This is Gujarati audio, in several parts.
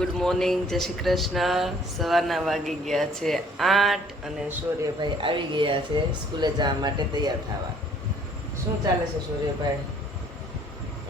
ગુડ મોર્નિંગ, જય શ્રી કૃષ્ણ. સવારના વાગી ગયા છે 8 અને સૂર્યભાઈ આવી ગયા છે સ્કૂલે જવા માટે તૈયાર થવા. શું ચાલે છે સૂર્યભાઈ?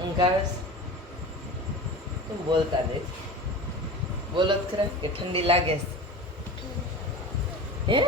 ઊંઘ આવે છે? તું બોલતા નથી. બોલો જ ખરા કે ઠંડી લાગે છે? હે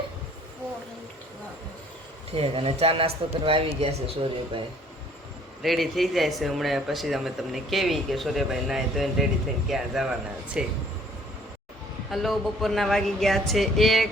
ઠીક. અને ચા નાસ્તો કરવા આવી ગયા છે સૂર્યભાઈ. રેડી થઈ જાય છે હમણાં, પછી અમે તમને કેવી કે સૂર્યભાઈ નાય તો એને રેડી થઈને ક્યાં જવાના છે. હલો, બપોરના વાગી ગયા છે 1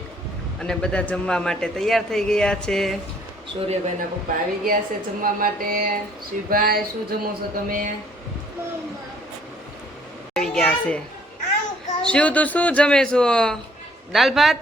અને બધા જમવા માટે તૈયાર થઈ ગયા છે. સૂર્યભાઈના પપ્પા આવી ગયા છે જમવા માટે. શિવભાઈ, શું જમો છો તમે? આવી ગયા છે. શિવ, તું શું જમે છો? દાળ ભાત?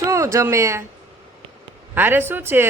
શું જમે? હારે શું છે?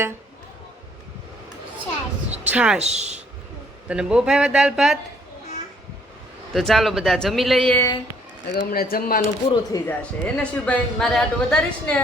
છાશ. તને બહુ ભાવે દાળ ભાત? તો ચાલો બધા જમી લઈએ. હમણાં જમવાનું પૂરું થઈ જશે. એને શિવભાઈ, મારે આટલું વધારીશ ને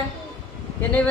કે નહીં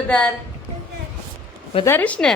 વધારીશ ને?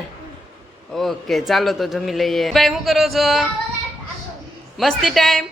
ઓકે, ચાલો તો જમી લઈએ. ભાઈ, શું કરો છો? મસ્તી ટાઈમ?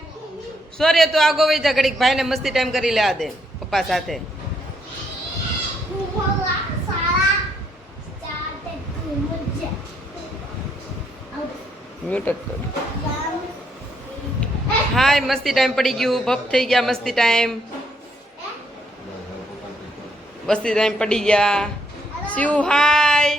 સોરી, તું આગો વઈ જા ઘડીક, ભાઈને મસ્તી ટાઈમ કરી લેવા દે પપ્પા સાથે. મ્યુટ જ કર. હાય, મસ્તી ટાઈમ પડી ગયું. ભપ થઈ ગયા મસ્તી ટાઈમ. મસ્તી ટાઈમ પડી ગયા. શિવ હાય.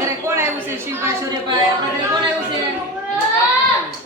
ઘરે કોણ આવ્યું છે? શિવભાઈ, સૂર્યભાઈ, આપણા ઘરે કોણ આવ્યું છે?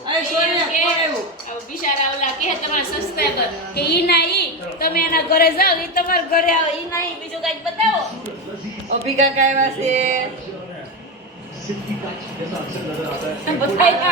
અરે સૂર્ય, કોણ આવ્યું? બિચારા ઓલા કે તમારા સબસ્ક્રાઇબર કે ઈ ના ઈ તમે એના ઘરે જાઓ, ઈ તમારા ઘરે આવે, ઈ ના ઈ બીજું કઈક બતાવો. અભી કાકા આવ્યા છે. બતાય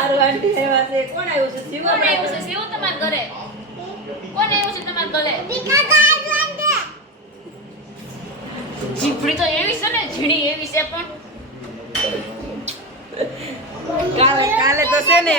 આરુ આંટી આવ્યા છે. કોણ આવ્યું છે? શિવ કોણ આવ્યું છે? શિવ તમારા ઘરે કોણ આવ્યું છે? તમારા ઘરે જીભડી તો એવી છે ને, ઝીણી એવી છે. પણ કાલે તો છે ને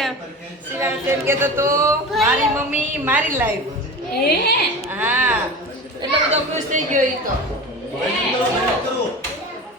શિવાંશ એમ કહેતો તો મારી મમ્મી મારી લાઈફ. હા, એટલો બધો ખુશ થઈ ગયો ઈ તો.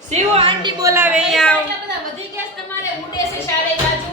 શિવ, આંટી બોલાવે અહીંયા આવ. એટલા બધા વધી ગયા છે તમારે, ઉડે છે શાળે બાજુ.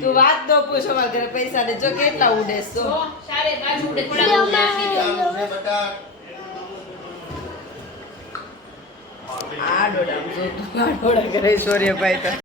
તું વાત દો પૂછ, અમારા ઘરે પૈસા ને જો કેટલા ઉડે છે. તો શાળે બાજુ ઉડે, થોડા ઉડે આપી દો. આ ડોડા કરે સૂર્યભાઈ તો.